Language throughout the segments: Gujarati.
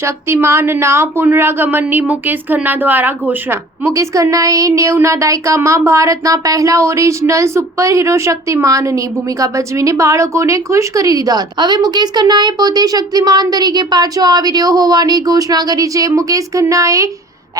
શક્તિમાનના પુનરાગમનની મુકેશ ખન્ના દ્વારા ઘોષણા. મુકેશ ખન્નાએ 90ના દાયકામાં ભારતના પહેલા ઓરિજિનલ સુપરહીરો શક્તિમાનની ભૂમિકા ભજવીને બાળકોને ખુશ કરી દીધા હતા. હવે મુકેશ ખન્નાએ પોતે શક્તિમાન તરીકે પાછો આવી રહ્યો હોવાની ઘોષણા કરી છે. મુકેશ ખન્નાએ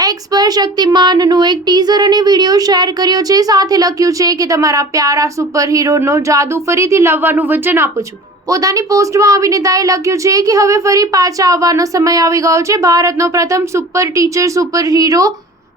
એક્સ પર શક્તિમાનનું એક ટીઝર અને વિડીયો શેર કર્યો છે. સાથે લખ્યું છે કે તમારા પ્યારા સુપરહીરોનો જાદુ ફરીથી લાવવાનું વચન આપું છું. પોતાની પોસ્ટમાં અભિનેતાએ લખ્યું છે કે હવે ફરી પાછા આવવાનો સમય આવી ગયો છે. ભારતનો પ્રથમ સુપર ટીચર સુપરહીરો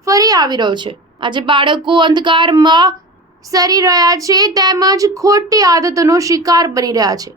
ફરી આવી રહ્યો છે. આજે બાળકો અંધકારમાં સરી રહ્યા છે તેમજ ખોટી આદતોનો શિકાર બની રહ્યા છે.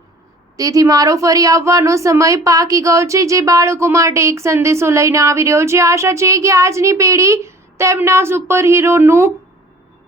તેથી મારો ફરી આવવાનો સમય પાકી ગયો છે, જે બાળકો માટે એક સંદેશો લઈને આવી રહ્યો છે. આશા છે કે આજની પેઢી તેમના સુપરહીરોનું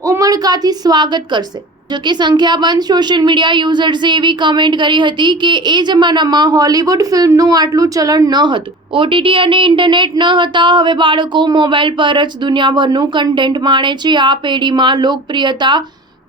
ઉમળકાથી સ્વાગત કરશે. જોકે સંખ્યાબંધ સોશિયલ મીડિયા યુઝર્સે એવી કમેન્ટ કરી હતી કે એ જમાનામાં હોલિવૂડ ફિલ્મનું આટલું ચલણ ન હતું, ઓટીટી અને ઇન્ટરનેટ ન હતા. હવે બાળકો મોબાઈલ પર જ દુનિયાભરનું કન્ટેન્ટ માણે છે. આ પેઢીમાં લોકપ્રિયતા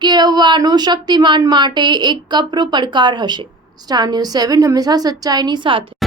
કેળવવાનું શક્તિમાન માટે એક કપરો પડકાર હશે. સ્ટાર ન્યૂઝ 7 હંમેશા સચ્ચાઈની સાથે.